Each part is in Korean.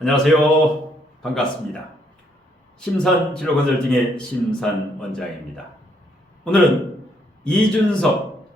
안녕하세요. 반갑습니다. 심산진로건설팅의 심산원장입니다. 오늘은 이준석,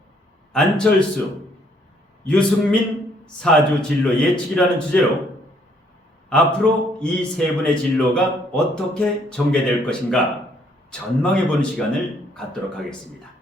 안철수, 유승민 사주 진로 예측이라는 주제로 앞으로 이 세 분의 진로가 어떻게 전개될 것인가 전망해보는 시간을 갖도록 하겠습니다.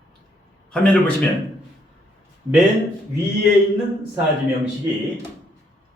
화면을 보시면 맨 위에 있는 사주 명식이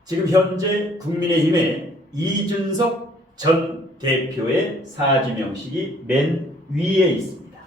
지금 현재 국민의힘의 이준석 전 대표의 사주 명식이 맨 위에 있습니다.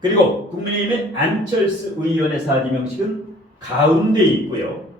그리고 국민의힘의 안철수 의원의 사주 명식은 가운데 있고요.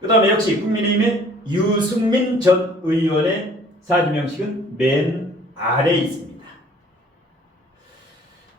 그 다음에 역시 국민의힘의 유승민 전 의원의 사주 명식은 맨 아래에 있습니다.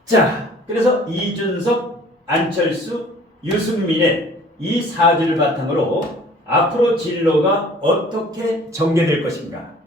자, 그래서 이준석, 안철수, 유승민의 이 사주를 바탕으로 앞으로 진로가 어떻게 전개될 것인가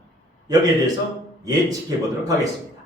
여기에 대해서 예측해 보도록 하겠습니다.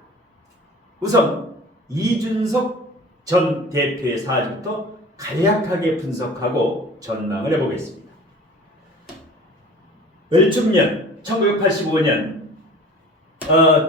우선 이준석 전 대표의 사주부터 간략하게 분석하고 전망을 해보겠습니다. 을충년 1985년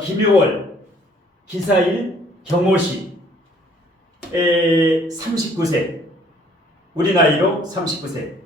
김효월 기사일 경호시 39세 우리 나이로 39세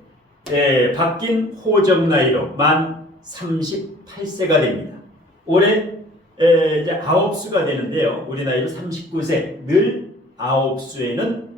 바뀐 호적 나이로 만 38세가 됩니다. 올해 이제 9수가 되는데요. 우리 나이로 39세 늘 9수에는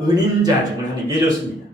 은인자중을 하는 게 좋습니다.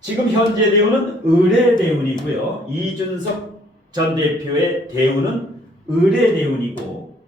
지금 현재 대운은 을의 대운이고요. 이준석 전 대표의 대운은 을의 대운이고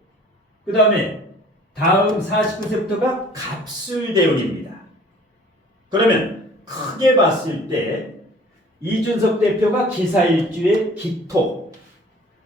그 다음에 다음 49세부터가 갑술 대운입니다. 그러면 크게 봤을 때 이준석 대표가 기사일주의 기토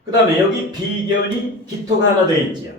그 다음에 여기 비견이 기토가 하나 더 있지요.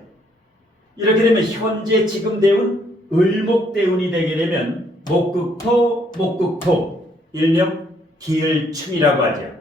이렇게 되면 현재 지금 대운 을목대운이 되게 되면 목극토 일명 기을충이라고 하죠.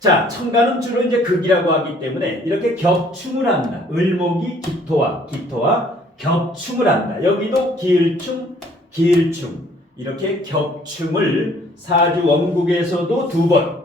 자, 천간은 주로 이제 극이라고 하기 때문에 이렇게 겹충을 한다. 을목이 기토와 겹충을 한다. 여기도 기을충 이렇게 ገብ충을 사주 원국에서도 2번,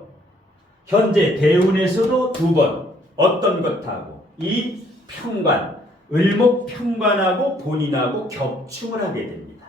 현재 대운에서도 2번 어떤 것하고 이 평관, 을목 평관하고 본인하고 겹충을 하게 됩니다.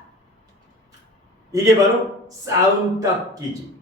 이게 바로 싸움 닦기지,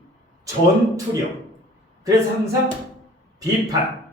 전투력. 그래서 항상 비판,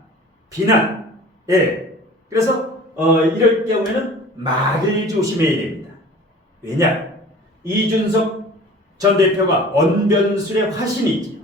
비난. 그래서 이럴 경우에는 말을 조심해야 됩니다. 왜냐? 이준석 전 대표가 언변술의 화신이지.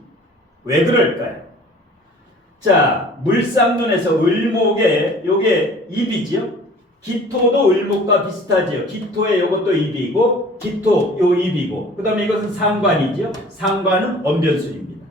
왜 그럴까요? 자, 물상론에서 을목에 요게 입이지요. 기토도 을목과 비슷하지요. 기토에 요것도 입이고 기토 요 입이고 그 다음에 이것은 상관이지요. 상관은 언변술입니다.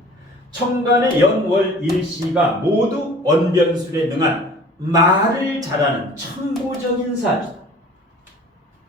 천간의 연월 일시가 모두 언변술에 능한 말을 잘하는 천부적인 사주다.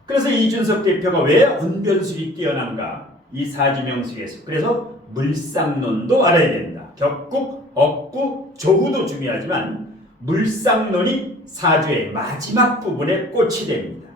그래서 이준석 대표가 왜 언변술이 뛰어난가? 이 사주 명식에서. 그래서 물상론도 알아야 된다. 격국, 억국, 조후도 중요하지만 물상론이 사주의 마지막 부분에 꽃이 됩니다.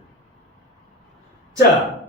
자,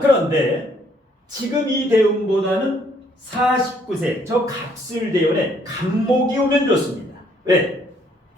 그런데 지금 이 대운보다는 49세 저 갑술대운에 갑목이 오면 좋습니다. 왜?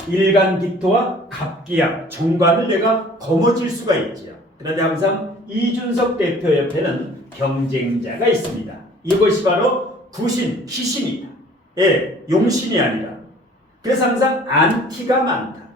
일간기토와 갑기약, 정관을 내가 거머쥘 수가 있지요. 그런데 항상 이준석 대표 옆에는 경쟁자가 있습니다. 이것이 바로 구신, 희신이다. 용신이 아니라. 그래서 항상 안티가 많다.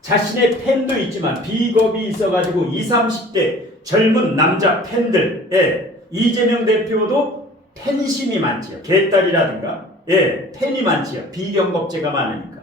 자신의 팬도 있지만 비겁이 있어가지고 20, 30대 젊은 남자 팬들, 이재명 대표도 팬심이 많지요. 개딸이라든가, 팬이 많지요. 비경겁제가 많으니까.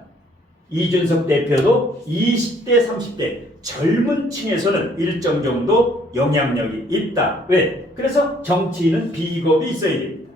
이준석 대표도 20대, 30대 젊은 층에서는 일정 정도 영향력이 있다. 왜? 그래서 정치인은 비겁이 있어야 됩니다.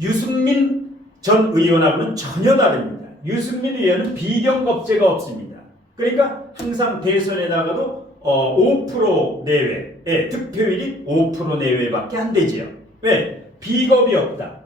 유승민 전 의원하고는 전혀 다릅니다. 유승민 의원은 비경겁제가 없습니다. 그러니까 항상 대선에 나가도 5% 내외, 득표율이 5% 내외밖에 안 되지요. 왜? 비겁이 없다.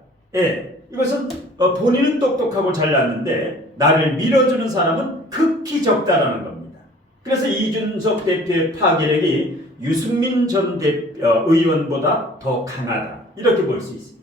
이것은 본인은 똑똑하고 잘났는데 나를 밀어주는 사람은 극히 적다라는 겁니다. 그래서 이준석 대표의 파괴력이 유승민 전 의원보다 더 강하다. 이렇게 볼 수 있습니다.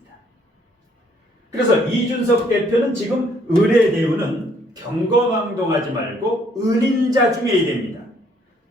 그래서 이준석 대표는 지금 의례대우는 경거망동하지 말고 은인자중해야 됩니다.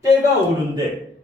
때가 오는데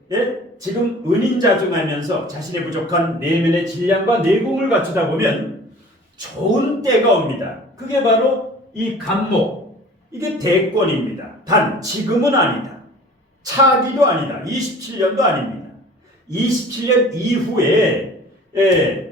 지금 은인자중하면서 자신의 부족한 내면의 질량과 내공을 갖추다 보면 좋은 때가 옵니다. 그게 바로 이 간목, 이게 대권입니다. 단 지금은 아니다. 차기도 아니다. 27년도 아닙니다. 27년 이후에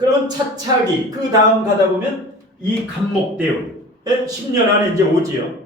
그런 차차기 그 다음 가다 보면 이 간목대운 10년 안에 이제 오지요.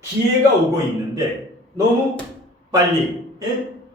기회가 오고 있는데 너무 빨리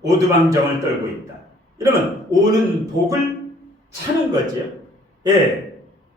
오두방정을 떨고 있다. 이러면 오는 복을 차는 거지요.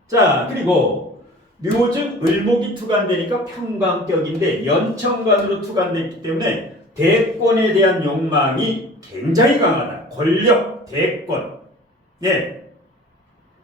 자, 그리고 묘즉 을목이 투간되니까 평강격인데 연천관으로 투간됐기 때문에 대권에 대한 욕망이 굉장히 강하다. 권력, 대권.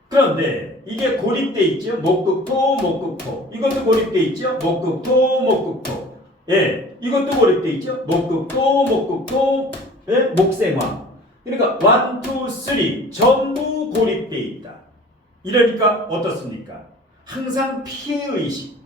그런데 이게 고립돼 있죠. 목극토, 목극토. 이것도 고립돼 있죠. 목극토, 목극토. 이것도 고립돼 있죠. 목극토, 목극토. 목생화. 그러니까 1, 2, 3 전부 고립돼 있다. 이러니까 어떻습니까? 항상 피해의식,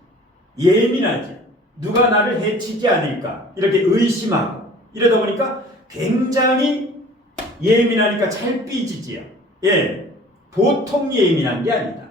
예민하지. 누가 나를 해치지 않을까 이렇게 의심하고 이러다 보니까 굉장히 예민하니까 잘 삐지지요. 보통 예민한 게 아니다.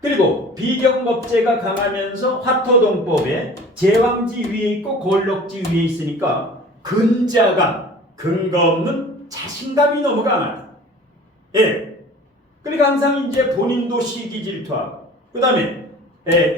그리고 비경법제가 강하면서 화토동법에 제왕지 위에 있고 골록지 위에 있으니까 근자감, 근거 없는 자신감이 너무 강하다. 그러니까 항상 이제 본인도 시기 질투하고 그 다음에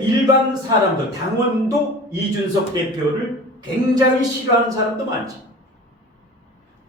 일반 사람들, 당원도 이준석 대표를 굉장히 싫어하는 사람도 많죠.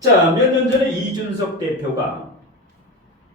자, 몇 년 전에 이준석 대표가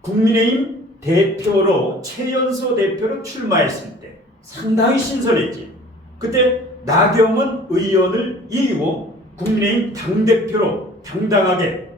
국민의힘 대표로 최연소 대표로 출마했을 때 상당히 신선했지. 그때 나경원 의원을 이기고 국민의힘 당대표로 당당하게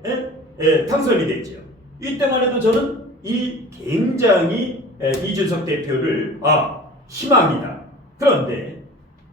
당선이 됐죠. 이때만 해도 저는 이 굉장히 이준석 대표를 희망이다. 그런데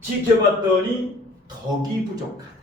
지켜봤더니 덕이 부족하다.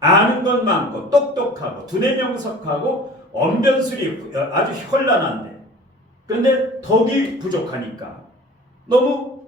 아는 것 많고 똑똑하고 두뇌 명석하고 언변술이 아주 현란한데 그런데 덕이 부족하니까 너무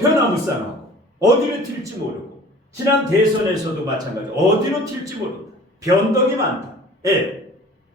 변화무쌍하고 어디로 튈지 모르고 지난 대선에서도 마찬가지 어디로 튈지 모른다. 변덕이 많다.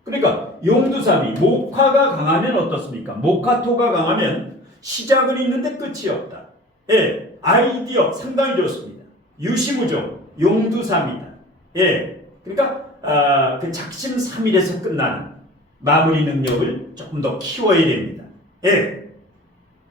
그러니까 용두삼이 목화가 강하면 어떻습니까? 목화토가 강하면 시작은 있는데 끝이 없다. 아이디어 상당히 좋습니다. 유시무종 용두삼이다. 그러니까 그 작심삼일에서 끝나는 마무리 능력을 조금 더 키워야 됩니다.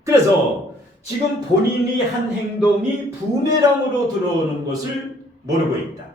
그래서 지금 본인이 한 행동이 부메랑으로 들어오는 것을 모르고 있다.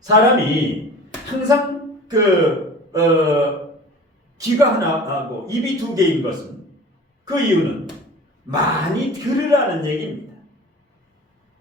사람이 항상 귀가 하나하고 입이 두 개인 것은 그 이유는 많이 들으라는 얘기입니다.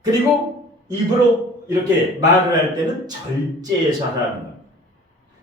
그리고 입으로 이렇게 말을 할 때는 절제해서 하라는 것.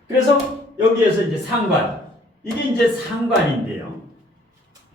그래서 여기에서 이제 상관, 이게 이제 상관인데요.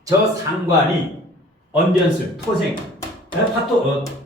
저 상관이 언변술, 토생,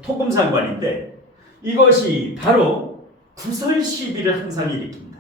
토금 상관인데 이것이 바로 구설 시비를 항상 일으킵니다.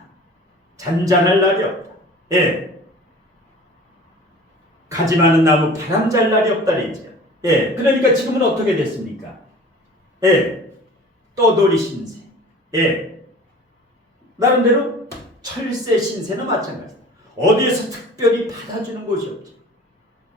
잔잔할 날이 없다. 가지 많은 나무 바람 잘 날이 없다 그랬죠. 그러니까 지금은 어떻게 됐습니까? 떠돌이 신세. 나름대로 철새 신세는 마찬가지다. 어디에서 특별히 받아주는 곳이 없지.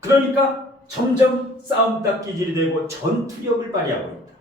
그러니까 점점 싸움딱 기질이 되고 전투력을 발휘하고 있다.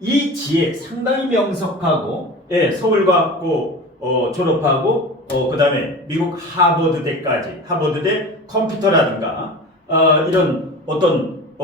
이 지혜 상당히 명석하고 서울과학고 졸업하고 그 다음에 미국 하버드대까지 하버드대 컴퓨터라든가 이런 어떤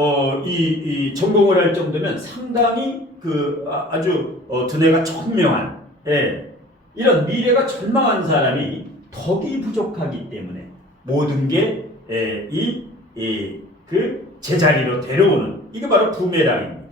이 전공을 할 정도면 상당히 아주 두뇌가 총명한 이런 미래가 절망한 사람이 덕이 부족하기 때문에 모든 게 그 제자리로 데려오는 이게 바로 부메랑입니다.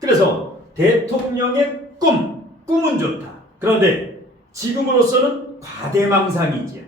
그래서 대통령의 꿈은 좋다. 그런데 지금으로서는 과대망상이지.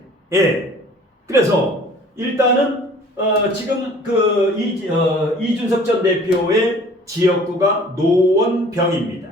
그래서 일단은 지금 이준석 전 대표의 지역구가 노원병입니다.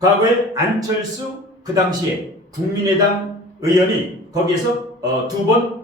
과거에 안철수 그 당시에 국민의당 의원이 거기에서 2번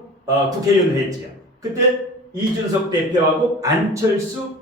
국회의원을 했지요. 그때 이준석 대표하고 안철수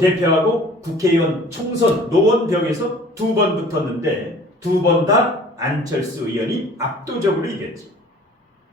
대표하고 국회의원 총선 노원병에서 2번 붙었는데 2번 다 안철수 의원이 압도적으로 이겼죠.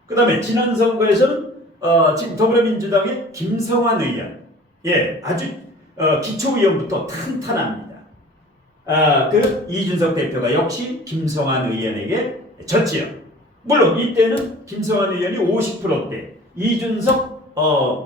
그 다음에 지난 선거에서는 지금 더불어민주당의 김성환 의원, 아주 기초의원부터 탄탄합니다. 그 이준석 대표가 역시 김성환 의원에게 졌지요. 물론 이때는 김성환 의원이 50%대, 이준석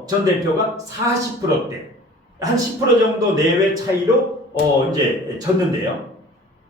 전 대표가 40%대, 한 10% 정도 내외 차이로 이제 졌는데요.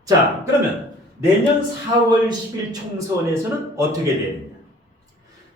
자, 그러면 내년 4월 10일 총선에서는 어떻게 되느냐?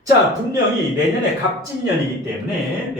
자, 분명히 내년에 갑진년이기 때문에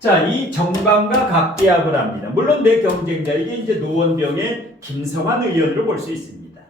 자, 이 정강과 각기합을 합니다. 물론 내 경쟁자 이게 이제 노원병의 김성환 의원으로 볼 수 있습니다.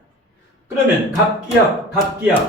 그러면 각기합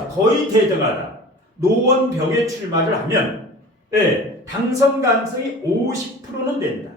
거의 대등하다. 노원병에 출마를 하면 당선 가능성이 50%는 된다.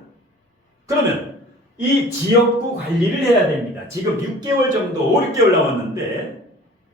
그러면 이 지역구 관리를 해야 됩니다. 지금 6개월 정도, 5, 6개월 남았는데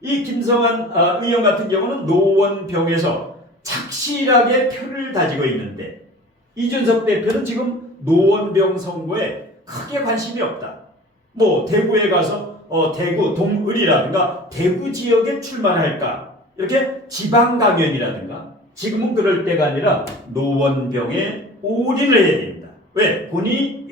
이 김성환 의원 같은 경우는 노원병에서 착실하게 표를 다지고 있는데 이준석 대표는 지금 노원병 선거에 크게 관심이 없다. 뭐 대구에 가서 대구 동을이라든가 대구 지역에 출마를 할까? 이렇게 지방 강연이라든가 지금은 그럴 때가 아니라 노원병에 올인을 해야 됩니다. 왜? 본인이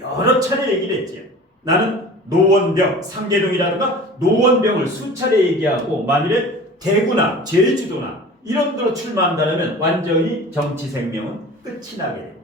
여러 차례 얘기를 했지요. 나는 노원병, 상계동이라든가 노원병을 수차례 얘기하고 만일에 대구나 제주도나 이런 데로 출마한다면 완전히 정치 생명은 끝이 나게 됩니다.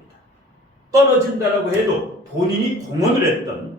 떨어진다라고 해도 본인이 공헌을 했던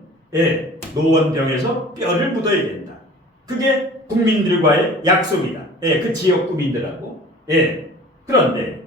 노원병에서 뼈를 묻어야 된다. 그게 국민들과의 약속이다. 그 지역 구민들하고. 그런데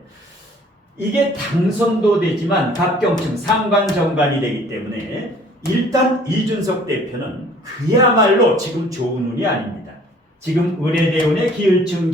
이게 당선도 되지만 갑경층 상관 정관이 되기 때문에 일단 이준석 대표는 그야말로 지금 좋은 운이 아닙니다. 지금 의례대운의 기을충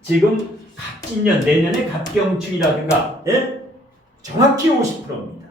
지금 갑진년 내년에 갑경충이라든가 정확히 50%입니다.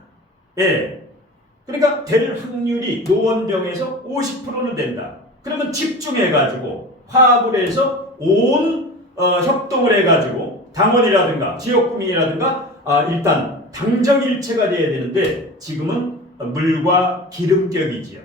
그러니까 될 확률이 노원병에서 50%는 된다. 그러면 집중해가지고 화합을 해서 온 협동을 해가지고 당원이라든가 지역구민이라든가 일단 당정일체가 돼야 되는데 지금은 물과 기름격이지요.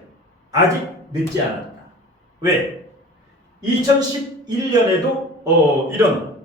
아직 늦지 않았다. 왜? 2011년에도 이런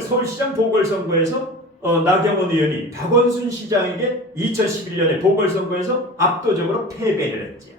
서울시장 보궐선거에서 나경원 의원이 박원순 시장에게 2011년에 보궐선거에서 압도적으로 패배를 했지요.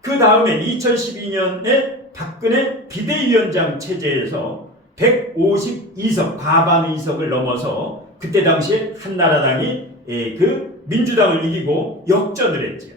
그 다음에 2012년에 박근혜 비대위원장 체제에서 152석 과반 의석을 넘어서 그때 당시에 한나라당이 그 민주당을 이기고 역전을 했지요.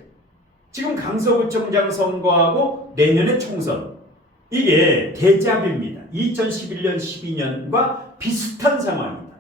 지금 강서구청장 선거하고 내년에 총선 이게 대잡입니다. 2011년 12년과 비슷한 상황입니다.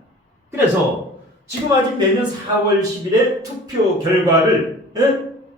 그래서 지금 아직 내년 4월 10일에 투표 결과를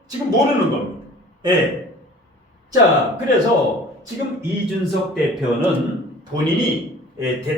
지금 모르는 겁니다. 자, 그래서 지금 이준석 대표는 본인이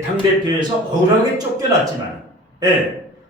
당대표에서 억울하게 쫓겨났지만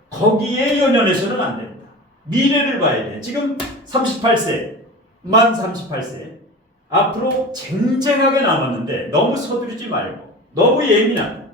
거기에 연연해서는 안 됩니다. 미래를 봐야 돼. 지금 38세, 만 38세. 앞으로 쟁쟁하게 남았는데 너무 서두르지 말고 너무 예민하다.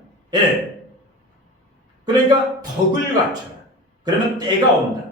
그러니까 덕을 갖춰라. 그러면 때가 온다.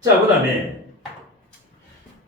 자, 그 다음에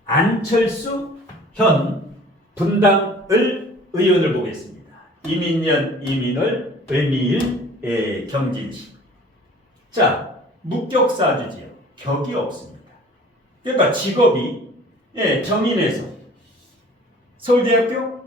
안철수 현 분당을 의원을 보겠습니다. 이민년, 이민월, 의미일, 경진시. 자, 무격사주지요. 격이 없습니다. 그러니까 직업이 정인에서 서울대학교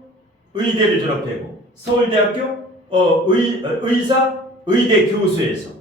의대를 졸업하고 서울대학교 의사 의대 교수에서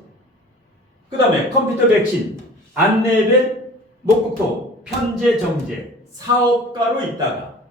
그 다음에 컴퓨터 백신 안내된 목국토 편제 정제 사업가로 있다가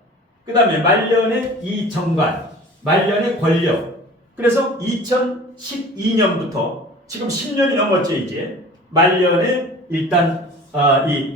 그 다음에 말년에 이 정관 말년에 권력 그래서 2012년부터 지금 10년이 넘었죠. 이제 말년에 일단 이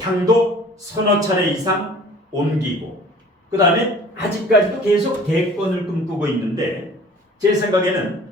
당도 서너 차례 이상 옮기고 그 다음에 아직까지도 계속 대권을 꿈꾸고 있는데 제 생각에는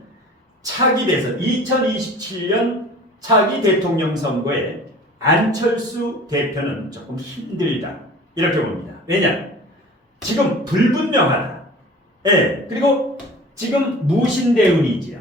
차기 대선 2027년 차기 대통령 선거에 안철수 대표는 조금 힘들다 이렇게 봅니다. 왜냐? 지금 불분명하다. 예, 그리고 지금 무신대운이지요.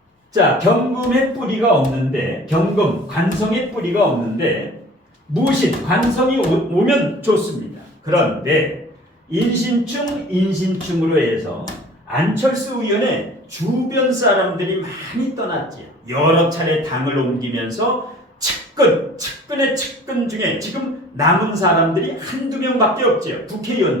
자, 경금의 뿌리가 없는데, 경금, 관성의 뿌리가 없는데, 무신, 관성이 오면 좋습니다. 그런데, 인신충으로 해서 안철수 의원의 주변 사람들이 많이 떠났지요. 여러 차례 당을 옮기면서 측근의 측근 중에 지금 남은 사람들이 한두 명밖에 없지요. 국회의원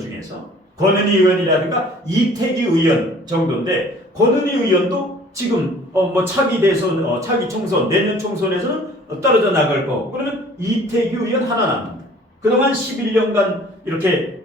중에서. 권은희 의원이라든가 이태기 의원 정도인데, 권은희 의원도 지금 차기 대선, 차기 총선, 내년 총선에서는 떨어져 나갈 거고, 그러면 이태규 의원 하나 남습니다. 그동안 11년간 이렇게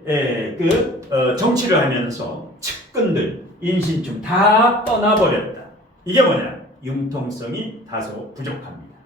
정치를 하면서 측근들, 인신충 다 떠나버렸다. 이게 뭐냐? 융통성이 다소 부족합니다.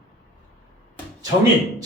정인,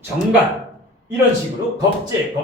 정관 이런 식으로 겁제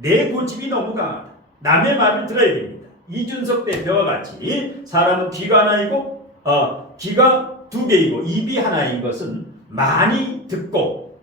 내 고집이 너무 강하다. 남의 말을 들어야 됩니다. 이준석 대표와 같이 사람은 귀가 하나이고 귀가 두 개이고 입이 하나인 것은 많이 듣고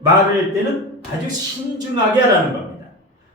말을 할 때는 아주 신중하게 하라는 겁니다.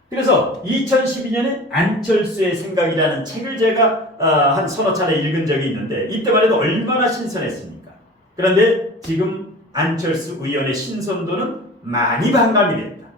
그래서 2012년에 안철수의 생각이라는 책을 제가 한 서너 차례 읽은 적이 있는데 이때만 해도 얼마나 신선했습니까? 그런데 지금 안철수 의원의 신선도는 많이 반감이 됐다.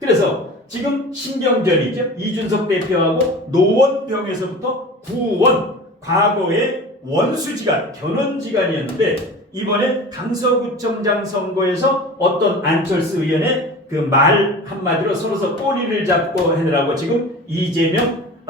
그래서 지금 신경전이죠. 이준석 대표하고 노원병에서부터 구원, 과거의 원수지간, 견원지간이었는데 이번에 강서구청장 선거에서 어떤 안철수 의원의 그 말 한마디로 서로서 꼬리를 잡고 하느라고 지금 이준석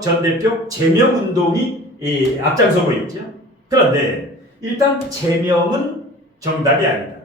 전 대표 제명 운동이 앞장서고 있죠. 그런데 일단 제명은 정답이 아니다.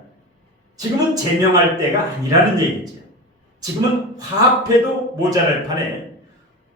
지금은 제명할 때가 아니라는 얘기죠. 지금은 화합해도 모자랄 판에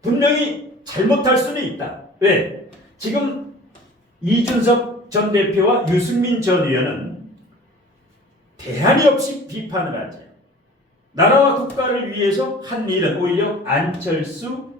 분명히 잘못할 수는 있다. 왜? 지금 이준석 전 대표와 유승민 전 의원은 대안이 없이 비판을 하죠. 나라와 국가를 위해서 한 일은 오히려 안철수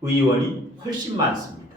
의원이 훨씬 많습니다.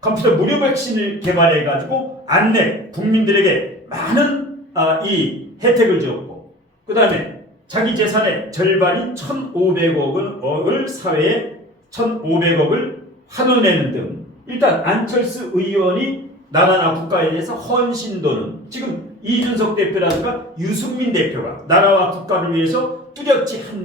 컴퓨터 무료 백신을 개발해가지고 안내 국민들에게 많은 이 혜택을 줬고, 그 다음에 자기 재산의 절반인 1,500억을 사회에 1,500억을 환원내는 등 일단 안철수 의원이 나라나 국가에 대해서 헌신도는 지금 이준석 대표라든가 유승민 대표가 나라와 국가를 위해서 뚜렷이 한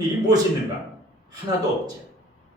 일이 무엇이 있는가? 하나도 없죠.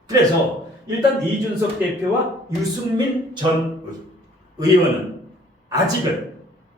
그래서 일단 이준석 대표와 유승민 전 의원은 아직은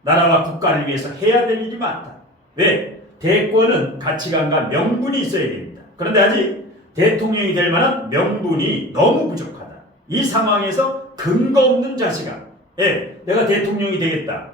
나라와 국가를 위해서 해야 될 일이 많다. 왜? 대권은 가치관과 명분이 있어야 됩니다. 그런데 아직 대통령이 될 만한 명분이 너무 부족하다. 이 상황에서 근거 없는 자신감, 내가 대통령이 되겠다.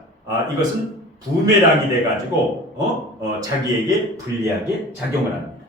이것은 부메랑이 돼가지고 자기에게 불리하게 작용을 합니다.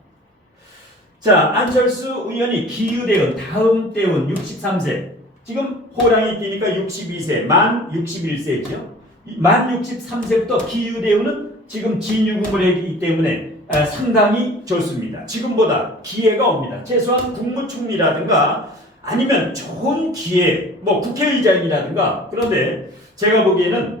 자, 안철수 의원이 기유대운 다음 대운 63세, 지금 호랑이 띠니까 62세, 만 61세죠. 만 63세부터 기유대운은 지금 진유금을 했기 때문에 상당히 좋습니다. 지금보다 기회가 옵니다. 최소한 국무총리라든가 아니면 좋은 기회, 국회의장이라든가. 그런데 제가 보기에는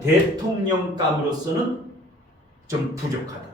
대통령감으로서는 좀 부족하다.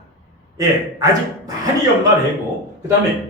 아직 많이 연말하고, 그 다음에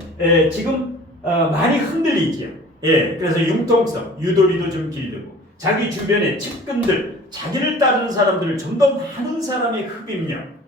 지금 많이 흔들리지요. 그래서 융통성, 유도리도 좀 길르고, 자기 주변의 측근들, 자기를 따르는 사람들을 좀 더 많은 사람의 흡입력,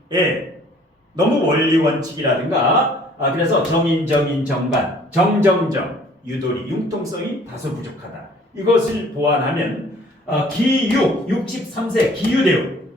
너무 원리 원칙이라든가, 그래서 정인, 정관, 정정정, 유도리, 융통성이 다소 부족하다. 이것을 보완하면 기유, 63세 기유대운,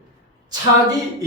차기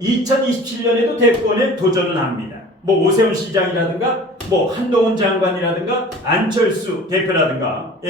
2027년에도 대권에 도전을 합니다. 오세훈 시장이라든가 한동훈 장관이라든가 안철수 대표라든가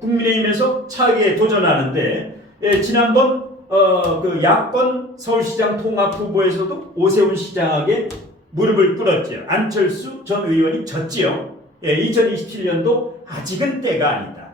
국민의힘에서 차기에 도전하는데 지난번 야권 서울시장 통합 후보에서도 오세훈 시장에게 무릎을 꿇었죠. 안철수 전 의원이 졌지요. 2027년도 아직은 때가 아니다.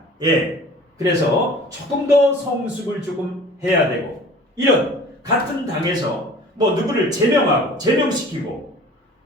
그래서 조금 더 성숙을 조금 해야 되고, 이런 같은 당에서 누구를 제명하고 제명시키고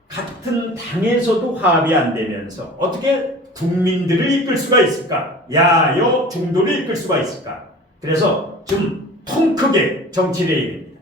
같은 당에서도 화합이 안 되면서 어떻게 국민들을 이끌 수가 있을까? 야여 중도를 이끌 수가 있을까? 그래서 좀 통 크게 정치를 해야 됩니다.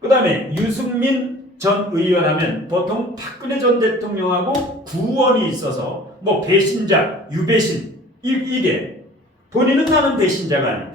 그 다음에 유승민 전 의원 하면 보통 박근혜 전 대통령하고 구원이 있어서 뭐 배신자, 유배신 이게 본인은 나는 배신자가 아니다.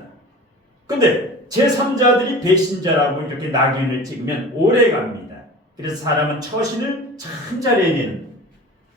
근데 제3자들이 배신자라고 이렇게 낙인을 찍으면 오래 갑니다. 그래서 사람은 처신을 참 잘해내는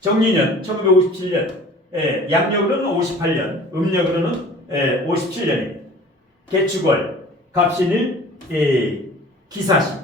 정리년 1957년 양력으로는 58년 음력으로는 57년입니다. 개축월 갑신일 기사시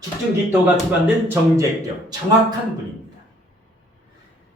축중기토가 기반된 정제격 정확한 분입니다.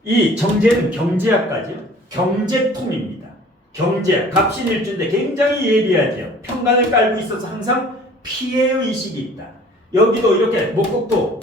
이 정제는 경제학까지요. 경제통입니다. 경제학 갑신일주인데 굉장히 예리하죠. 평간을 깔고 있어서 항상 피해의식이 있다. 여기도 이렇게 목곡도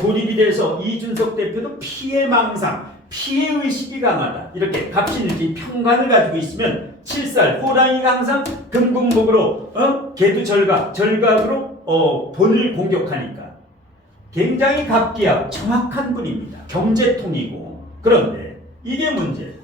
고립이 돼서 이준석 대표도 피해망상, 피해의식이 강하다. 이렇게 갑신일지 평간을 가지고 있으면 칠살, 호랑이가 항상 금국목으로 개도 절각으로 본을 공격하니까 굉장히 갑기야 정확한 분입니다. 경제통이고 그런데 이게 문제예요.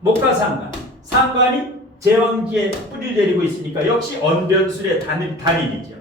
목가상관, 상관이 제왕기에 뿌리를 내리고 있으니까 역시 언변술의 단일이죠.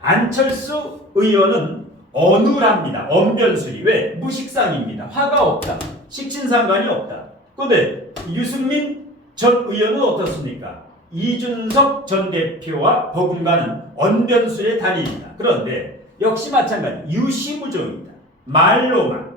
안철수 의원은 어눌합니다. 언변술이 왜? 무식상입니다. 화가 없다. 식신상관이 없다. 그런데 유승민 전 의원은 어떻습니까? 이준석 전 대표와 버금가는 언변술의 단일이다. 그런데 역시 마찬가지 유시무종이다. 말로만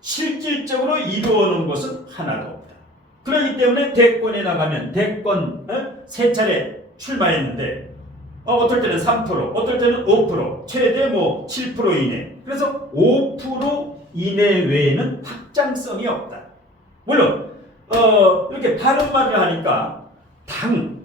실질적으로 이루어놓은 것은 하나도 없다. 그렇기 때문에 대권에 나가면 대권 세 차례 출마했는데 어떨 때는 3%, 어떨 때는 5%, 최대 7% 이내. 그래서 5% 이내 외에는 확장성이 없다. 물론 이렇게 바른 말을 하니까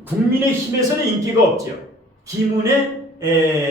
국민의힘에서는 인기가 없죠. 김은혜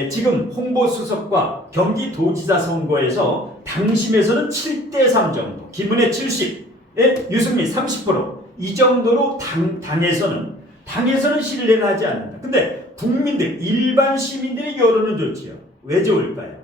지금 홍보수석과 경기도지사 선거에서 당심에서는 7대3 정도, 김은혜 70에 유승민 30%, 이 정도로 당에서는 신뢰를 하지 않는다. 근데 국민들, 일반 시민들의 여론은 좋지요. 왜 좋을까요?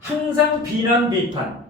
항상 비난 비판,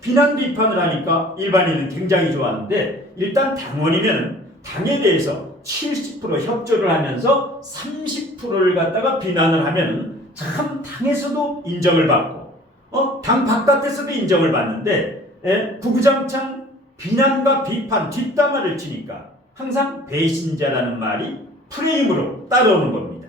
비난 비판을 하니까 일반인은 굉장히 좋아하는데 일단 당원이면 당에 대해서 70% 협조를 하면서 30%를 갖다가 비난을 하면 참 당에서도 인정을 받고 당 바깥에서도 인정을 받는데 구구장창 비난과 비판 뒷담화를 치니까 항상 배신자라는 말이 프레임으로 따라오는 겁니다.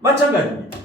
마찬가지입니다.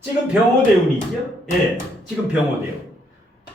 지금 병오대운이죠. 지금 병오대운.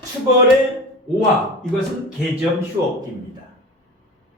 추월의 5화 이것은 개점 휴업기입니다.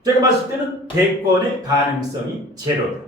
제가 봤을 때는 대권의 가능성이 제로다.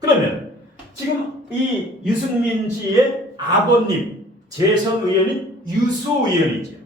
그러면 지금 이 유승민 씨의 아버님 재선 의원인 유수호 의원이죠.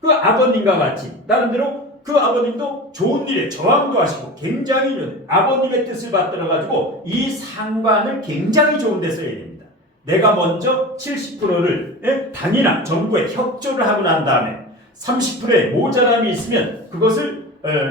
그 아버님과 같이 나름대로 그 아버님도 좋은 일에 저항도 하시고 굉장히 아버님의 뜻을 받들어 가지고 이 상관을 굉장히 좋은 데 써야 됩니다. 내가 먼저 70%를 당이나 정부에 협조를 하고 난 다음에 30%의 모자람이 있으면 그것을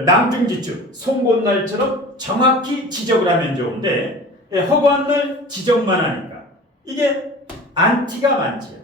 낭중지추 송곳날처럼 정확히 지적을 하면 좋은데 허구한 날 지적만 하니까 이게 안티가 많지요.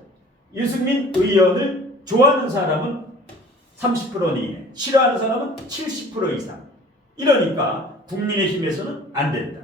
유승민 의원을 좋아하는 사람은 30% 이내, 싫어하는 사람은 70% 이상. 이러니까 국민의힘에서는 안 된다.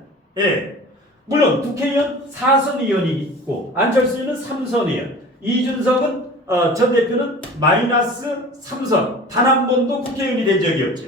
물론 국회의원 4선 의원이 있고 안철수 의원은 3선 의원, 이준석은 전 대표는 마이너스 3선, 단 한 번도 국회의원이 된 적이 없죠.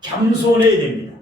겸손해야 됩니다.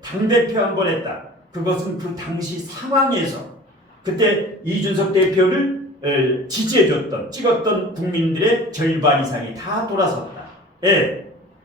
당대표 한 번 했다. 그것은 그 당시 상황에서 그때 이준석 대표를 지지해줬던, 찍었던 국민들의 절반 이상이 다 돌아섰다.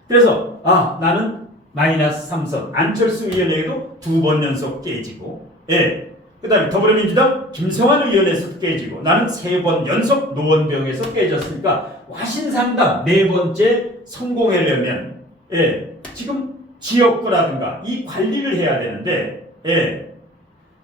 그래서 나는 마이너스 3선, 안철수 의원에게도 2번 연속 깨지고 그 다음에 더불어민주당 김성환 의원에서 깨지고 나는 3번 연속 노원병에서 깨졌으니까 와신상담 4번째 성공하려면 지금 지역구라든가 이 관리를 해야 되는데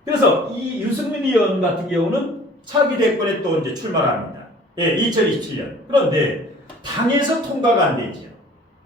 그래서 이 유승민 의원 같은 경우는 차기 대권에 또 이제 출마를 합니다. 2027년. 그런데 당에서 통과가 안 되죠.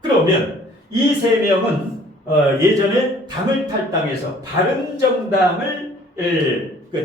그러면 이 3명은 예전에 당을 탈당해서 바른정당을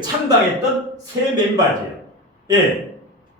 창당했던 새 멤버예요.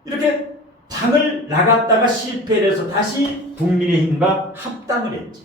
이렇게 당을 나갔다가 실패를 해서 다시 국민의힘과 합당을 했죠.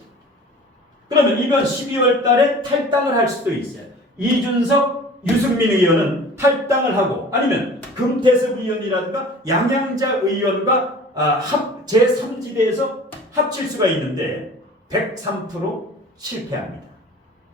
그러면 이번 12월 달에 탈당을 할 수도 있어요. 이준석, 유승민 의원은 탈당을 하고 아니면 금태섭 의원이라든가 양양자 의원과 제3지대에서 합칠 수가 있는데 103% 실패합니다.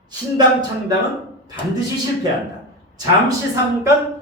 신당 창당은 반드시 실패한다. 잠시 잠깐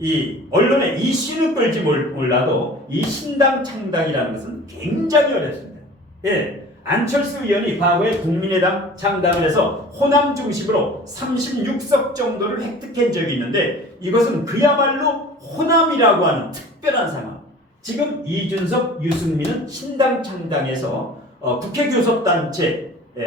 이 언론의 이슈는 끌지 몰라도 이 신당 창당이라는 것은 굉장히 어렵습니다. 예, 안철수 의원이 과거에 국민의당 창당을 해서 호남 중심으로 36석 정도를 획득한 적이 있는데 이것은 그야말로 호남이라고 하는 특별한 상황. 지금 이준석, 유승민은 신당 창당에서 국회교섭단체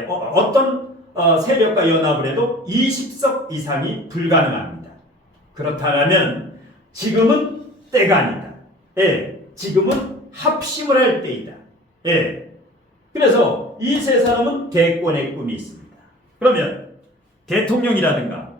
어떤 세력과 연합을 해도 20석 이상이 불가능합니다. 그렇다면 지금은 때가 아니다. 예, 지금은 합심을 할 때이다. 예. 그래서 이 세 사람은 대권의 꿈이 있습니다. 그러면 대통령이라든가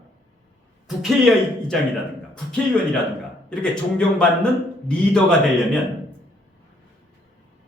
국회의장이라든가 국회의원이라든가 이렇게 존경받는 리더가 되려면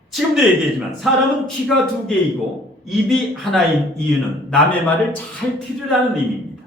지금도 얘기했지만 사람은 귀가 두 개이고 입이 하나인 이유는 남의 말을 잘 들으라는 의미입니다.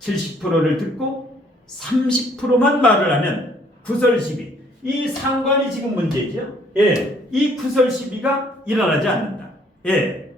70%를 듣고 30%만 말을 하면 구설시비. 이 상관이 지금 문제죠. 예, 이 구설시비가 일어나지 않는다. 예,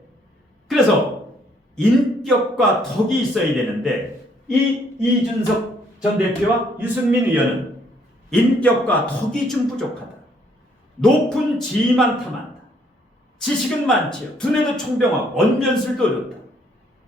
그래서 인격과 덕이 있어야 되는데 이준석 전 대표와 유승민 의원은 인격과 덕이 좀 부족하다. 높은 지위만 탐한다. 지식은 많지요. 두뇌도 총명하고 언변술도 어렵다.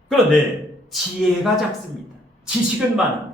그런데 지혜가 작습니다. 지식은 많은데.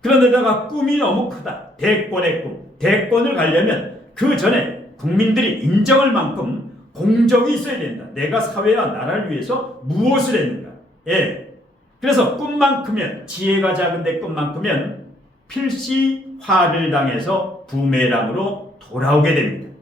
그런데다가 꿈이 너무 크다. 대권의 꿈. 대권을 가려면 그 전에 국민들이 인정할 만큼 공적이 있어야 된다. 내가 사회와 나라를 위해서 무엇을 했는가. 예. 그래서 꿈만 크면 지혜가 작은데 꿈만 크면 필시 화를 당해서 부메랑으로 돌아오게 됩니다.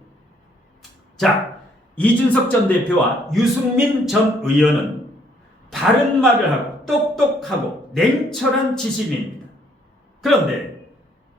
자, 이준석 전 대표와 유승민 전 의원은 바른 말을 하고 똑똑하고 냉철한 지식인입니다. 그런데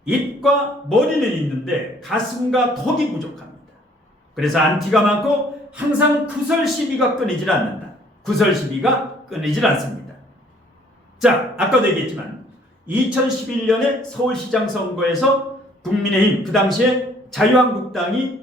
입과 머리는 있는데 가슴과 덕이 부족합니다. 그래서 안티가 많고 항상 구설시비가 끊이질 않는다. 구설시비가 끊이질 않습니다. 자, 아까도 얘기했지만 2011년에 서울시장 선거에서 국민의힘 그 당시에 자유한국당이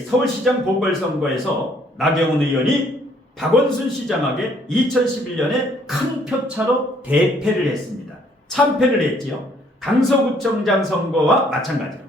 서울시장 보궐선거에서 나경원 의원이 박원순 시장에게 2011년에 큰 표차로 대패를 했습니다. 참패를 했지요. 강서구청장 선거와 마찬가지로.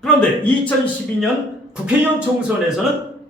그런데 2012년 국회의원 총선에서는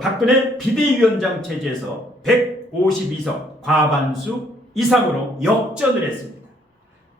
박근혜 비대위원장 체제에서 152석 과반수 이상으로 역전을 했습니다.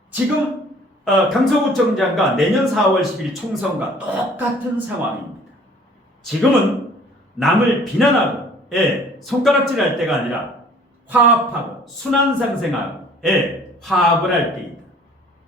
지금 강서구청장과 내년 4월 10일 총선과 똑같은 상황입니다. 지금은 남을 비난하고 손가락질할 때가 아니라 화합하고 순환상생하고 화합을 할 때이다.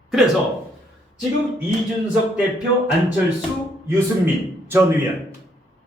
그래서 지금 이준석 대표, 안철수, 유승민 전 의원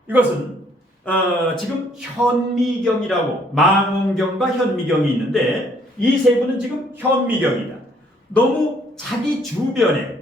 이것은 지금 현미경이라고 망원경과 현미경이 있는데 이 세 분은 지금 현미경이다. 너무 자기 주변에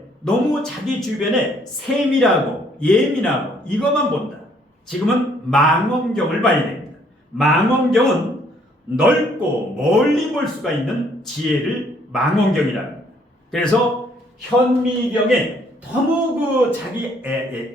세밀하고 예민하고 이것만 본다. 지금은 망원경을 봐야 됩니다. 망원경은 넓고 멀리 볼 수가 있는 지혜를 망원경이라고 합니다. 그래서 현미경에 너무 자기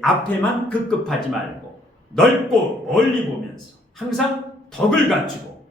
앞에만 급급하지 말고 넓고 멀리 보면서 항상 덕을 갖추고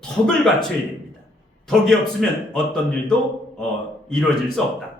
덕을 갖춰야 됩니다. 덕이 없으면 어떤 일도 이루어질 수 없다.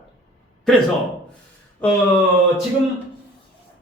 그래서 지금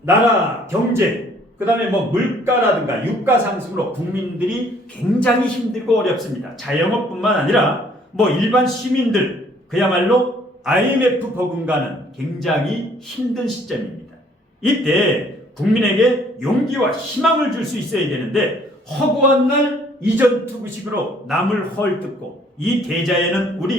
나라 경제 그다음에 물가라든가 유가 상승으로 국민들이 굉장히 힘들고 어렵습니다. 자영업뿐만 아니라 일반 시민들 그야말로 IMF 버금가는 굉장히 힘든 시점입니다. 이때 국민에게 용기와 희망을 줄 수 있어야 되는데 허구한 날 이전투구식으로 남을 헐뜯고 이 계좌에는 우리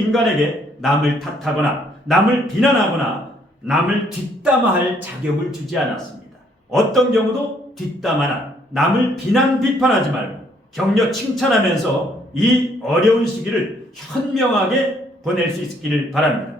인간에게 남을 탓하거나 남을 비난하거나 남을 뒷담화할 자격을 주지 않았습니다. 어떤 경우도 뒷담화나 남을 비난 비판하지 말고 격려 칭찬하면서 이 어려운 시기를 현명하게 보낼 수 있기를 바랍니다.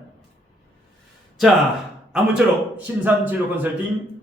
자, 아무쪼록 신삼진로 컨설팅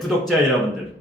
구독자 여러분들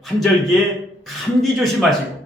환절기에 감기 조심하시고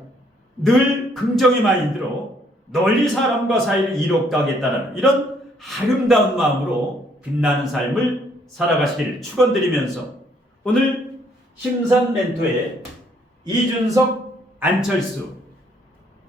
늘 긍정의 마인드로 널리 사람과 사이를 이롭가겠다는 이런 아름다운 마음으로 빛나는 삶을 살아가시기를 축원드리면서 오늘 심산 멘토의 이준석, 안철수,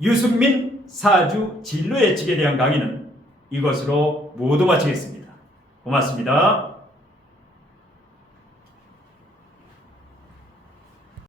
유승민 사주 진로 예측에 대한 강의는 이것으로 모두 마치겠습니다. 고맙습니다.